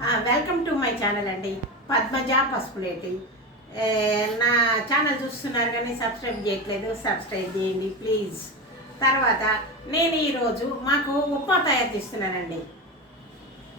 Welcome to my channel అండి, పద్మజ పసుపులేటి. నా channel చూస్తున్నారు కానీ సబ్స్క్రైబ్ చేయట్లేదు, సబ్స్క్రైబ్ చేయండి ప్లీజ్. తర్వాత నేను ఈరోజు మాకు ఉప్మా తయారు చేస్తున్నానండి.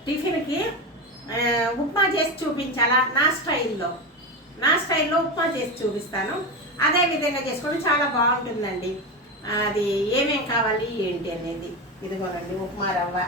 టిఫిన్కి ఉప్మా చేసి చూపించాలా, నా స్టైల్లో ఉప్మా చేసి చూపిస్తాను. అదే విధంగా చేసుకొని చాలా బాగుంటుందండి. అది ఏమేం కావాలి ఏంటి అనేది ఇదిగోనండి. ఉప్మా రవ్వ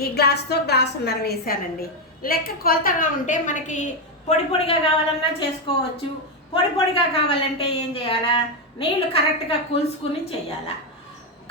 ఈ గ్లాస్తో గ్లాసున్నర వేసానండి. లెక్క కొలతగా ఉంటే మనకి పొడి పొడిగా కావాలన్నా చేసుకోవచ్చు. పొడి పొడిగా కావాలంటే ఏం చేయాలా, నీళ్లు కరెక్ట్గా కొలుసుకుని చేయాలా.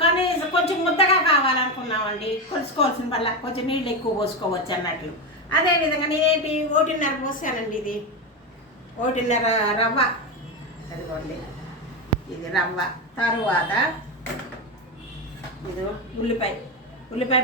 కానీ కొంచెం ముద్దగా కావాలనుకున్నామండి, కొలుసుకోవాల్సిన వల్ల కొంచెం నీళ్ళు ఎక్కువ పోసుకోవచ్చు అన్నట్లు. అదేవిధంగా నేనేంటి 1.5 పోసానండి. ఇది 1.5 రవ్వ, అదిగోండి ఇది రవ్వ. తరువాత ఇది ఉల్లిపాయ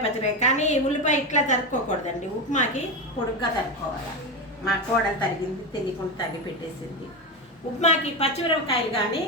పచ్చడి. కానీ ఉల్లిపాయ ఇట్లా తరుక్కోకూడదండి, ఉప్మాకి పొడుగ్గా తరుక్కోవాలి. మా కోడలు తరిగింది, తెలియకుండా తరిగి పెట్టేసింది. ఉప్మాకి పచ్చిమిరపకాయలు కానీ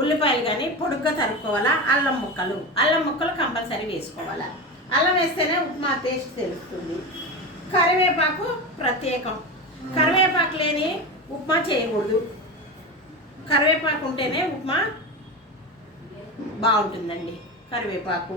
ఉల్లిపాయలు కానీ పొడుగ్గా తరుక్కోవాలా. అల్లం ముక్కలు కంపల్సరీ వేసుకోవాలా. అల్లం వేస్తేనే ఉప్మా టేస్ట్ తెలుస్తుంది. కరివేపాకు ప్రత్యేకం, కరివేపాకు లేని ఉప్మా చేయకూడదు. కరివేపాకు ఉంటేనే ఉప్మా బాగుంటుందండి. కరివేపాకు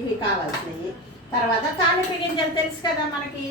ఇవి కావాల్సినవి. తర్వాత తాలింపు గింజలు తెలుసు కదా మనకి.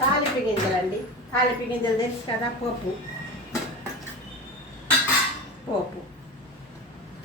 తాలింపు గింజలండి, తాలింపు గింజలు తెలుసు కదా. పోపు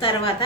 తర్వాత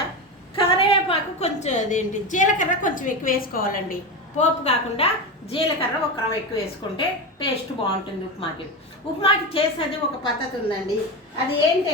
కరివేపాకు కొంచెం అదేంటి జీలకర్ర కొంచెం ఎక్కువ వేసుకోవాలండి. పోపు కాకుండా జీలకర్ర ఒక రవ్వ ఎక్కువ వేసుకుంటే టేస్ట్ బాగుంటుంది ఉప్మాకి. ఉప్మాకి చేసేది ఒక పద్ధతి ఉందండి. అది ఏంటి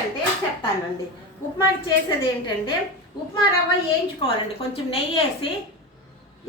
అంటే చెప్తానండి. ఉప్మాకి చేసేది ఏంటంటే ఉప్మా రవ్వ వేయించుకోవాలండి. కొంచెం నెయ్యి వేసి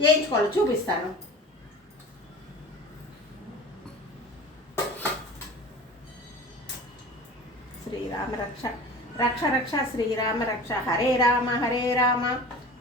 వేయించుకోవాలి, చూపిస్తాను. శ్రీరామ రక్ష రక్ష రక్ష శ్రీరామ రక్ష. హరే రామ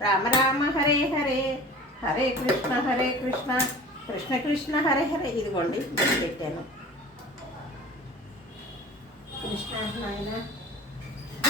రామ రామ హరే హరే, హరే కృష్ణ కృష్ణ కృష్ణ హరే హరే. ఇదిగోండి పెట్టాను. కృష్ణ నాయన.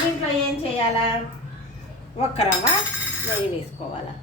దీంట్లో ఏం చేయాలా, ఒక్క రవ్వ నెయ్యి వేసుకోవాలా.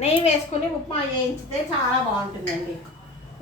నెయ్యి వేసుకుని ఉప్మా వేయించితే చాలా బాగుంటుందండి.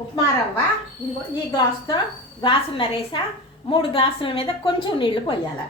ఉప్మా రవ్వ ఈ గ్లాసున్నర వేసా. 3 గ్లాసుల మీద కొంచెం నీళ్లు పోయాలి.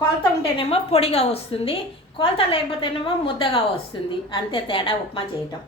కొలత ఉంటేనేమో పొడిగా వస్తుంది, కొలత లేకపోతేనేమో ముద్దగా వస్తుంది. అంతే తేడా ఉప్మా చేయటం.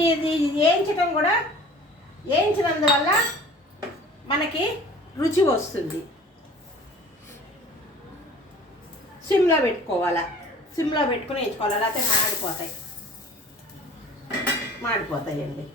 ఇది వేయించడం కూడా వేయించినందువల్ల మనకి రుచి వస్తుంది. సిమ్లో పెట్టుకోవాలా, సిమ్లో పెట్టుకుని వేయించుకోవాలి, లేకపోతే మాడిపోతాయండి.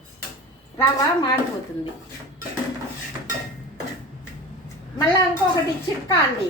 రవ్వ మాడిపోతుంది. మళ్ళీ ఇంకొకటి చిట్కా అండి.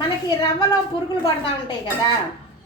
మనకి రవ్వలో పురుగులు పడుతూ ఉంటాయి కదా,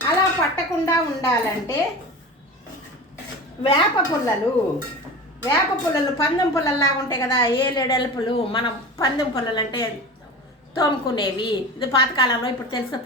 అలా పట్టకుండా ఉండాలంటే వేప పుల్లలు పందెం పుల్లల్లాగా ఉంటాయి కదా, ఏలేడెలుపులు. మనం పందెం పుల్లలు అంటే తోముకునేవి. ఇది పాతకాలంలో, ఇప్పుడు తెలుసో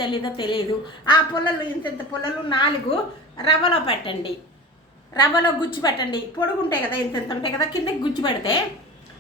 తెలీదు. ఆ పుల్లలు ఇంత పుల్లలు 4 రవ్వలో పెట్టండి. రవ్వలో గుచ్చి పెట్టండి. పొడుగు ఉంటాయి కదా, ఇంత ఉంటాయి కదా, కిందకి గుచ్చి పెడితే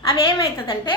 అవి ఏమవుతుందంటే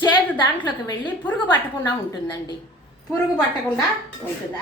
చేదు దాంట్లోకి వెళ్ళి పురుగు పట్టకుండా ఉంటుందండి.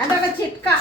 అదొక చిట్కా.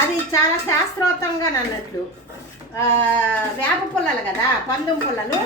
అది చాలా శాస్త్రోక్తంగా అన్నట్లు. వేప పుల్లలు కదా, పందెం పుల్లలు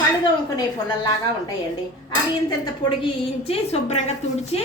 పళ్ళు తోముకునే పుల్లల్లాగా ఉంటాయండి. అవి ఇంత పొడిగించి శుభ్రంగా తుడిచి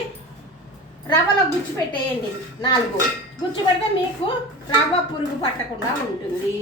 రవ్వలో గుచ్చి పెట్టేయండి. 4 గుచ్చి పెడితే మీకు రవ్వ పురుగు పట్టకుండా ఉంటుంది.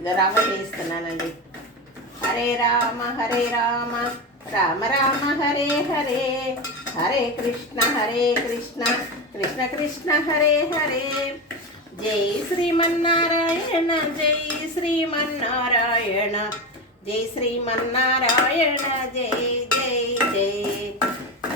ఇది రవ్వ వేస్తున్నానండి. హరే రామ రామ రామ హరే హరే, హరే కృష్ణ కృష్ణ కృష్ణ హరే హరే. జై శ్రీమన్నారాయణ జై శ్రీమన్నారాయణ, జై శ్రీమన్నారాయణ జై జై జై.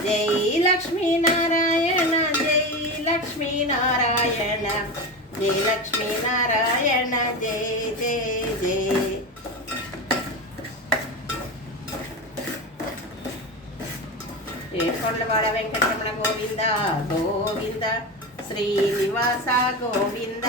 జై లక్ష్మీనారాయణ జై లక్ష్మీనారాయణ, జై లక్ష్మీనారాయణ జై జై జై. ఏడుకొండలవాడ వెంకటరమణ గోవింద గోవింద, శ్రీనివాస గోవింద,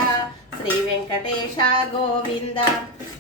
శ్రీ వెంకటేశ గోవింద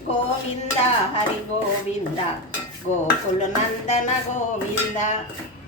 గోవింద, హరి గోవింద, గోకుల నందన గోవింద,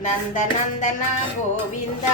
నందనందన గోవింద,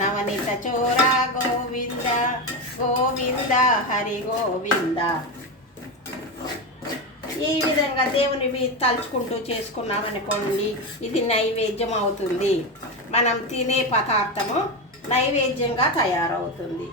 నవనీత చోర గోవింద గోవింద, హరి గోవింద. ఈ విధంగా దేవునివి తలుచుకుంటూ చేసుకున్నామనుకోండి, ఇది నైవేద్యం అవుతుంది. మనం తినే పదార్థము నైవేద్యంగా తయారవుతుంది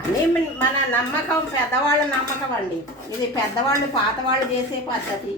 అని మన నమ్మకం, పెద్దవాళ్ళ నమ్మకం అండి. ఇది పెద్దవాళ్ళు పాతవాళ్ళు చేసే పద్ధతి.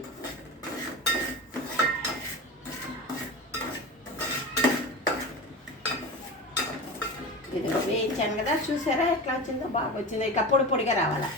ఇది వేయించాను కదా, చూసారా ఎట్లా వచ్చిందో? బాగా వచ్చింది. ఇక పొడి పొడిగా రావాలా,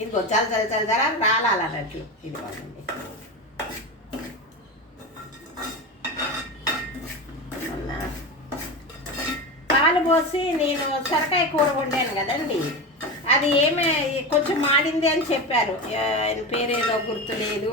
ఇదిగో చల్ల చల్ల చల్ల చల్ల రాలాలన్నట్లు. ఇది బాగుంది. పాలు పోసి నేను సొరకాయ కూర వండాను కదండి, అది కొంచెం మాడింది అని చెప్పారు. పేరేదో గుర్తులేదు,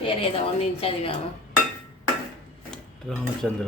పేరేదో నేను చదివాము. రామచంద్ర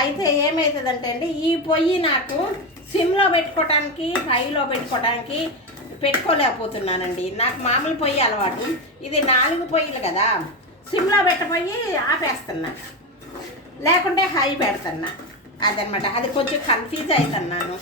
అయితే ఏమవుతుందంటే అండి, ఈ పొయ్యి నాకు సిమ్లో పెట్టుకోవటానికి, హైలో పెట్టుకోవటానికి పెట్టుకోలేకపోతున్నానండి. నాకు మామూలు పొయ్యి అలవాటు. ఇది 4 పొయ్యిలు కదా, సిమ్లో పెట్టబోయి ఆపేస్తున్నా, లేకుంటే హై పెడుతున్నా. అదనమాట, అది కొంచెం కన్ఫ్యూజ్ అవుతున్నాను.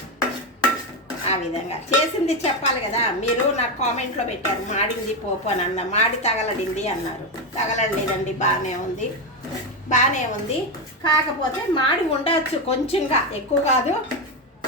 ఆ విధంగా చేసింది చెప్పాలి కదా. మీరు నాకు కామెంట్లో పెట్టారు మాడింది పోపు అని అన్న, మాడి తగలడింది అన్నారు. తగలలేదండి, బాగానే ఉంది. కాకపోతే మాడి ఉండవచ్చు కొంచెంగా, ఎక్కువ కాదు.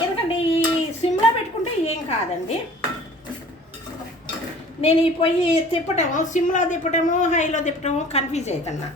ఎందుకంటే ఈ సిమ్లో పెట్టుకుంటే ఏం కాదండి. నేను ఈ పొయ్యి తిప్పటము, సిమ్లో తిప్పటము, హైలో తిప్పటము కన్ఫ్యూజ్ అవుతున్నా.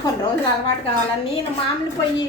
కొన్ని రోజులు అలవాటు కావాలని నేను మామూలు పొయ్యి,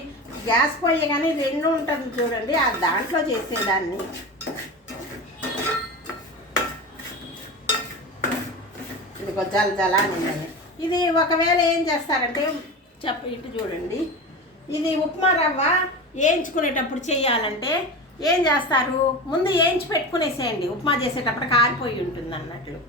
గ్యాస్ పొయ్యి కానీ 2 ఉంటుంది చూడండి, ఆ దాంట్లో చేసేదాన్ని. ఇది జల జల అని. ఇది ఒకవేళ ఏం చేస్తారంటే ఇటు చూడండి, ఇది ఉప్మా రవ్వ వేయించుకునేటప్పుడు చేయాలంటే ఏం చేస్తారు, ముందు వేయించి పెట్టుకునేసేయండి. ఉప్మా చేసేటప్పటికి ఆరిపోయి ఉంటుంది అన్నట్లు.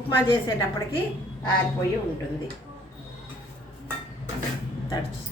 ఉప్మా చేసేటప్పటికి ఆరిపోయి ఉంటుంది. తడిచి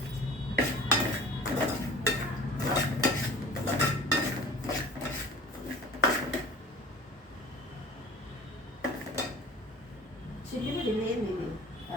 చిల్లిపోయింది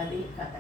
అది కథ.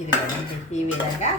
ఇది ఈ విధంగా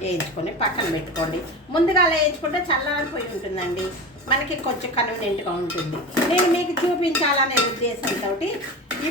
వేయించుకొని పక్కన పెట్టుకోండి. ముందుగా వేయించుకుంటే చల్లారిపోయి ఉంటుందండి, మనకి కొంచెం కన్వీనియంట్గా ఉంటుంది. నేను మీకు చూపించాలనే ఉద్దేశంతో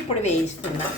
ఇప్పుడు వేయిస్తున్నా.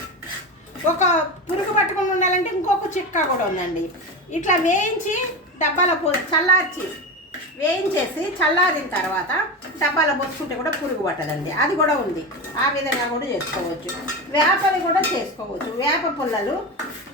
ఒక పురుగు పట్టుకుని ఉండాలంటే ఇంకొక చిట్కా కూడా ఉందండి. ఇట్లా వేయించి డబ్బాలో వేయించేసి చల్లారిన తర్వాత డబ్బాలో పోసుకుంటే కూడా పురుగు పట్టదండి. అది కూడా ఉంది, ఆ విధంగా కూడా చేసుకోవచ్చు. వేపది కూడా చేసుకోవచ్చు. వేప పుల్లలు,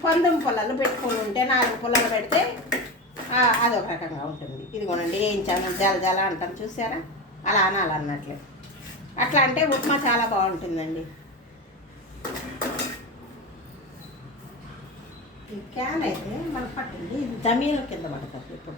పందుం పుల్లలు పెట్టుకుని ఉంటే 4 పుల్లలు పెడితే అదొక రకంగా ఉంటుంది. ఇది కొనండి, వేయించాను జల జల అంటాను చూసారా, అలా అనాలన్నట్లు. అట్లా అంటే ఉప్మా చాలా బాగుంటుందండి. ఈ క్యాన్ అయితే మనకు పట్టింది, ఇది జమీన్ కింద పడుతుంది. ఇప్పుడు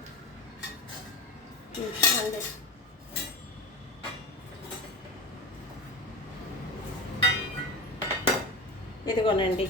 ఇదిగోనండి,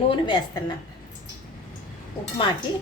నూనె వేస్తున్నా. ఉప్మాకి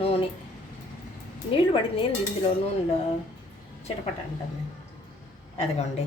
నూనె, నీళ్ళు పడింది ఇందులో, నూనెలో చిటపట అంటుంది. అదిగోండి,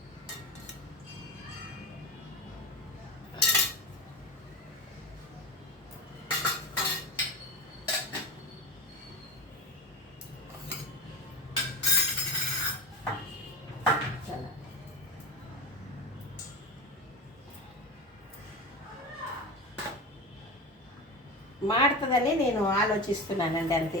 మాడుతుందని నేను ఆలోచిస్తున్నానండి, అంతే.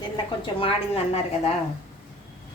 నిన్న కొంచెం మాడింది అన్నారు కదా,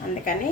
అందుకని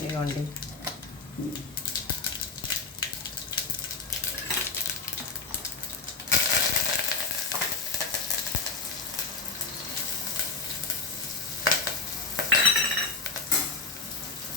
ఇదిగోండి.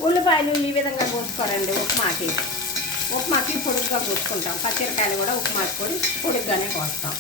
ఉల్లిపాయలు ఈ విధంగా కోసుకోరండి ఉప్మాకి. ఉప్మాకి పొడుగ్గా కోసుకుంటాం. పచ్చిమిరకాయలు కూడా ఉప్మాకి కూడా పొడుగ్గానే కోస్తాం.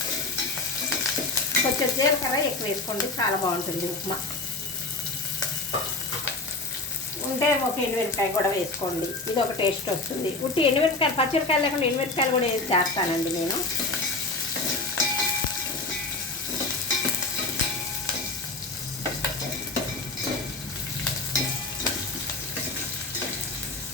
కొంచెం జీలకర్ర ఎక్కువ వేసుకోండి, చాలా బాగుంటుంది ఉప్మా. ఉంటే ఒక ఎండుమిరపకాయ కూడా వేసుకోండి, ఇది ఒక టేస్ట్ వస్తుంది. ఉట్టి ఎండుమిరపకాయలు, పచ్చిమిరకాయలు లేకుండా ఎండుమిరపకాయలు కూడా వేసి చేస్తానండి నేను.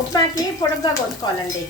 ఉప్మాకి పొడుగ్గా కోసుకోవాలండి.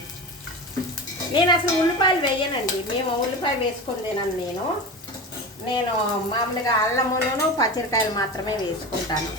నేను అసలు ఉల్లిపాయలు వేయనండి, మేము ఉల్లిపాయ వేసుకొని తినను. నేను మామూలుగా అల్లమును పచ్చిమిరకాయలు మాత్రమే వేసుకుంటాను.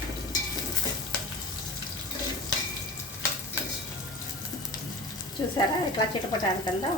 చూసారా ఇట్లా చిటపటానికల్లా.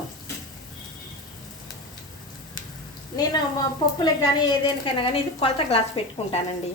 నేను పప్పులకు కానీ ఏదేనికైనా కానీ ఇది కొలత గ్లాస్ పెట్టుకుంటానండి,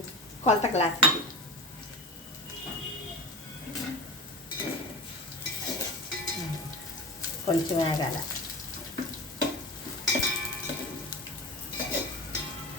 కొలత గ్లాస్ ఇది. కొంచెం వేగాల,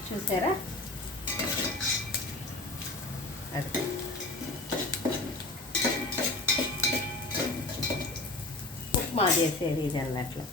చూసారా. అది ఉప్మా చేసేది ఇది అన్నట్లు.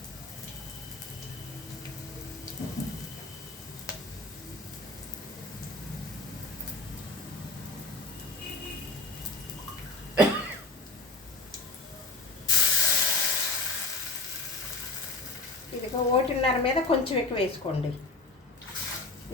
ఇదిగో 1:30 మీద కొంచెం ఎక్కువ వేసుకోండి,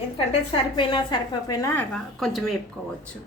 ఎందుకంటే సరిపోయినా కొంచెం వేపుకోవచ్చు.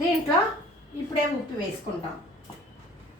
దీంట్లో ఇప్పుడే ఉప్పు వేసుకుంటాం.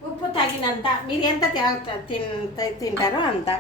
ఉప్పు తగినంత, మీరు ఎంత తింటారో అంత.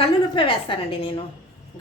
గల్లులుప్పే వేస్తానండి నేను,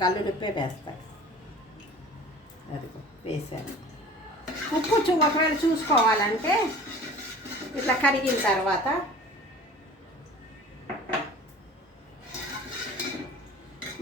గల్లులుప్పే వేస్తాను. అదిగో వేసాను. ఉప్పు ఒకవేళ చూసుకోవాలంటే ఇట్లా కరిగిన తర్వాత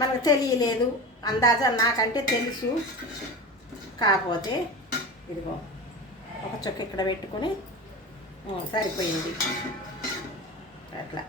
మనకు తెలియలేదు, అందాజా నాకంటే తెలుసు. కాకపోతే ఇదిగో ఒక చుక్క ఇక్కడ పెట్టుకొని సరిపోయింది అట్లా.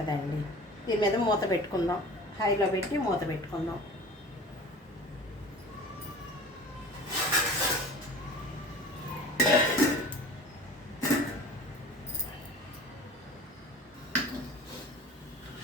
అదండి, దీని మీద మూత పెట్టుకుందాం, హైలో పెట్టి మూత పెట్టుకుందాం.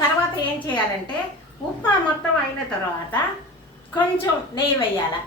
తర్వాత ఏం చేయాలంటే ఉప్మా మొత్తం అయిన తర్వాత కొంచెం నెయ్యి వేయాలి.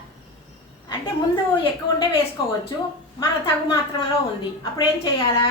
అంటే ముందు ఎక్కువ ఉంటే వేసుకోవచ్చు, మన తగు మాత్రంలో ఉంది. అప్పుడు ఏం చేయాలా,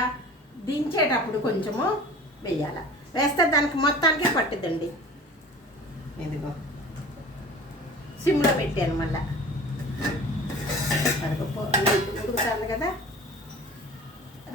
దించేటప్పుడు కొంచెము వేయాలి. వేస్తే దానికి మొత్తానికి పట్టుద్దండి. ఇదిగో సిమ్లో పెట్టాను, మళ్ళా ఉడుకుతుంది కదా.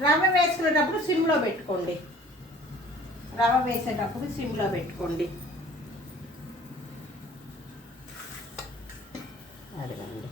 రవ్వ వేసుకునేటప్పుడు సిమ్లో పెట్టుకోండి, రవ్వ వేసేటప్పుడు సిమ్లో పెట్టుకోండి. అదిగండి.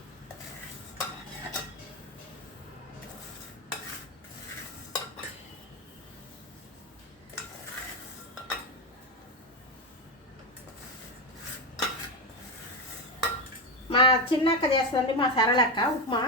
మా చిన్నక్క చేస్తుందండి, మా సరళక్క ఉప్మా.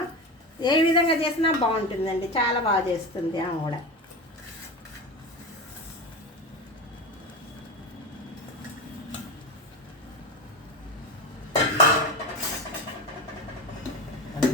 ఏ విధంగా చేసినా బాగుంటుందండి, చాలా బాగా చేస్తుంది ఆమె కూడా.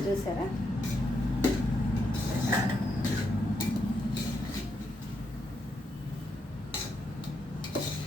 చూసారా,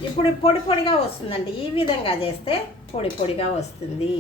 ఇప్పుడు పొడి పొడిగా వస్తుందండి. ఈ విధంగా చేస్తే పొడి పొడిగా వస్తుంది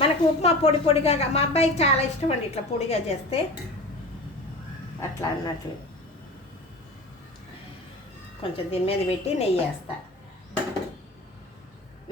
మనకు ఉప్మా. పొడి పొడిగా మా అబ్బాయికి చాలా ఇష్టం అండి ఇట్లా పొడిగా చేస్తే, అట్లా అన్నట్లు. కొంచెం దీని మీద పెట్టి నెయ్యి వేస్తా,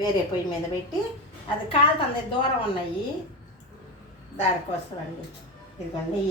వేరే పొయ్యి మీద పెట్టి. అది కాలుతుంది, దూరం ఉన్నాయి, దానికోసం అండి. ఇదిగోండి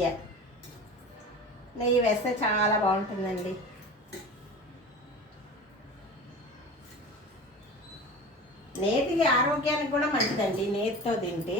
నెయ్యి వేస్తే చాలా బాగుంటుందండి. నేతికి ఆరోగ్యానికి కూడా మంచిదండి, నేతితో తింటే.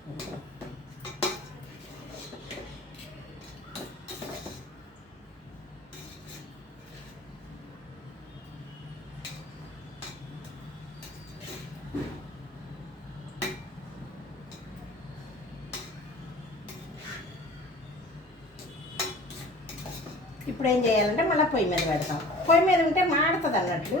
ఇప్పుడు ఏం చేయాలంటే మళ్ళీ పొయ్యి మీద పెడతాం. పొయ్యి మీద ఉంటే మాడుతుంది అన్నట్లు,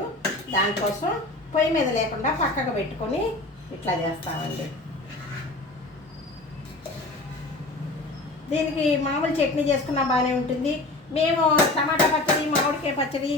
దానికోసం పొయ్యి మీద లేకుండా పక్కకు పెట్టుకొని ఇట్లా చేస్తామండి. దీనికి మామూలు చట్నీ చేసుకున్నా బాగానే ఉంటుంది. మేము టమాటా పచ్చడి, మామిడికాయ పచ్చడి,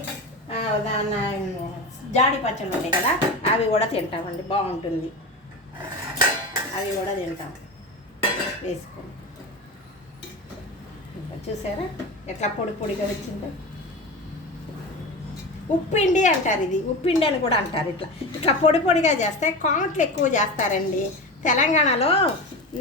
జాడి పచ్చడి ఉంటాయి కదా, అవి కూడా తింటామండి. బాగుంటుంది, అవి కూడా తింటాం వేసుకొని. చూసారా ఎట్లా పొడి పొడిగా వచ్చిందో. ఉప్పిండి అంటారు, ఇది ఉప్పిండి అని కూడా అంటారు. ఇట్లా ఇట్లా పొడి పొడిగా చేస్తే కాంట్లు ఎక్కువ చేస్తారండి. తెలంగాణలో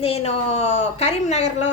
నేను కరీంనగర్లో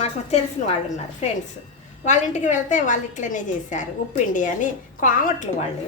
మాకు తెలిసిన వాళ్ళు ఉన్నారు, ఫ్రెండ్స్. వాళ్ళ ఇంటికి వెళ్తే వాళ్ళు ఇట్లనే చేశారు, ఉప్పిండి అని. కామట్లు వాళ్ళు.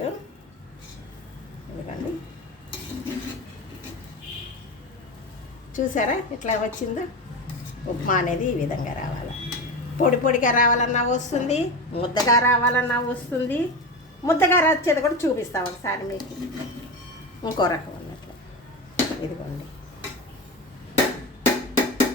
ఎందుకండి చూసారా ఎట్లా వచ్చిందో. ఉప్మా అనేది ఈ విధంగా రావాలి. పొడి పొడిగా రావాలన్నా వస్తుంది, ముద్దగా రావాలన్నా వస్తుంది. ముద్దగా వచ్చేది కూడా చూపిస్తాం ఒకసారి మీకు. ఇంకో రకం అన్నట్లు ఇదిగోండి.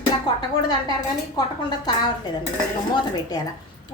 ఇలా కొట్టకూడదు అంటారు కానీ కొట్టకుండా తాగట్లేదండి. ఇలా మూత పెట్టేయాల.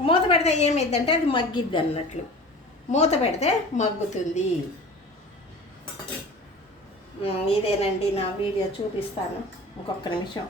మూత పెడితే ఏమైందంటే అది మగ్గిద్ది అన్నట్లు. మూత పెడితే మగ్గుతుంది. ఇదేనండి నా వీడియో, చూపిస్తాను ఇంకొక నిమిషం.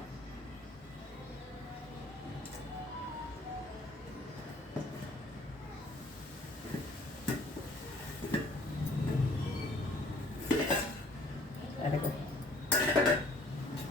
అడుగు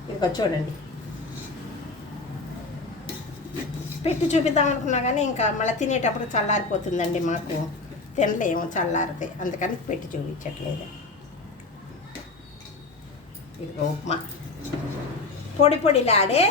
ఇదిగో చూడండి. పెట్టి చూపిద్దాం అనుకున్నా కానీ ఇంకా మళ్ళీ తినేటప్పుడు చల్లారిపోతుందండి. మాకు తినలేము చల్లారితే, అందుకని పెట్టి చూపించట్లేదు. ఇదిగో ఉప్మా, పొడి పొడిలాడే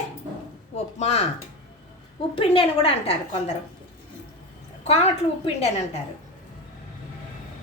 ఉప్మా. ఉప్పిండి అని కూడా అంటారు కొందరు, కోమట్లు ఉప్పిండి అని అంటారు.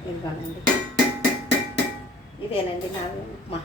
ఇదిగోనండి, ఇదేనండి నా ఉప్మా.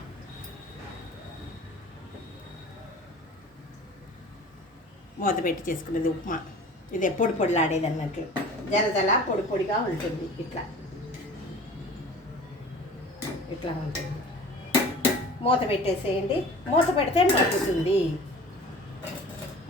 మూత పెట్టి చేసుకునేది ఉప్మా. ఇదే పొడి పొడిలాడేది అన్నట్లు, జరజల పొడి పొడిగా ఉంటుంది. ఇట్లా ఇట్లా ఉంటుంది. మూత పెట్టేసేయండి. మూత పెడితే మగ్గుతుంది.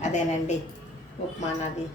అదేనండి ఉప్మా నాది.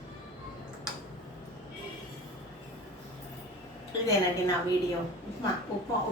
ఇదేనండి నా వీడియో.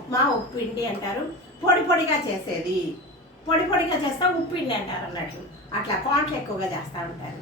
ఉప్మా ఉప్పిండి అంటారు. పొడి పొడిగా చేసేది, పొడి పొడిగా చేస్తా ఉప్పిండి అంటారు అన్నట్లు. అట్లా కాంట్లు ఎక్కువగా చేస్తూ ఉంటారు.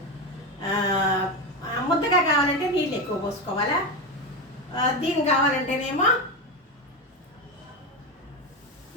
ముద్దగా కావాలంటే నీళ్ళు ఎక్కువ పోసుకోవాలా, దీనికి కావాలంటేనేమో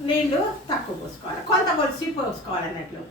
నీళ్ళు తక్కువ పోసుకోవాలి. కొంత కొలిసి పోసుకోవాలన్నట్లు.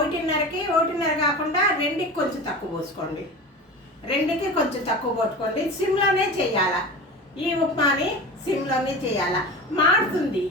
1:30 కాకుండా 2కి కొంచెం తక్కువ పోసుకోండి. 2కి కొంచెం తక్కువ పట్టుకోండి. సిమ్లోనే చేయాలా ఈ ఉప్మాని, సిమ్లోనే చేయాలా. మాడుతుంది,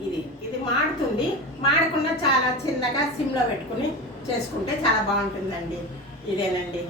ఇది మాడుతుంది. మాడకుండా చాలా చిన్నగా సిమ్లో పెట్టుకుని చేసుకుంటే చాలా బాగుంటుందండి. ఇదేనండి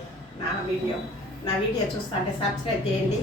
నా వీడియో. నా వీడియో చూస్తుంటే సబ్స్క్రైబ్ చేయండి,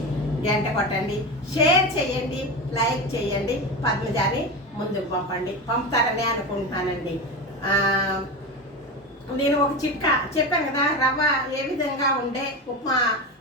గంట కొట్టండి, షేర్ చేయండి, లైక్ చేయండి. పద్మజాని ముందుకు పంపుతారని అనుకుంటున్నానండి. నేను ఒక చిట్కా చెప్పాను కదా, రవ్వ ఏ విధంగా ఉండే ఉప్మా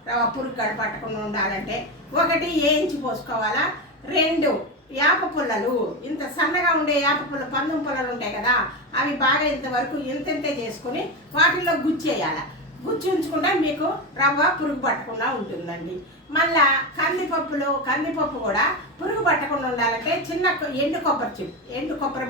రవ్వ పురుగు పట్టకుండా ఉండాలంటే, 1 వేయించి పోసుకోవాలా, 2 వేప పుల్లలు, ఇంత సన్నగా ఉండే వేప పుల్ల, పందుం పుల్లలు ఉంటాయి కదా, అవి బాగా ఇంతవరకు ఇంతే చేసుకుని వాటిల్లో గుచ్చేయాలి. గుచ్చి ఉంచుకుంటే మీకు రవ్వ పురుగు పట్టకుండా ఉంటుందండి. మళ్ళా కందిపప్పు కూడా పురుగు పట్టకుండా ఉండాలంటే చిన్న ఎండు కొబ్బరి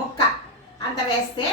ముక్క అంత వేస్తే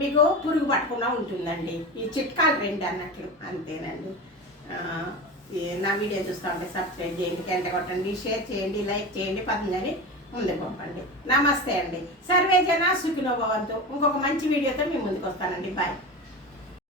మీకు పురుగు పట్టకుండా ఉంటుందండి. ఈ చిట్కాలు 2 అన్నట్లు, అంతేనండి. నా వీడియో చూస్తూ ఉంటే సబ్స్క్రైబ్ చేయండి, గంట కొట్టండి, షేర్ చేయండి, లైక్ చేయండి, పద్మజాని ముందుకు పంపండి. నమస్తే అండి. సర్వే జన సుఖినో భవంతు. ఇంకొక మంచి వీడియోతో మీ ముందుకు వస్తానండి. బాయ్.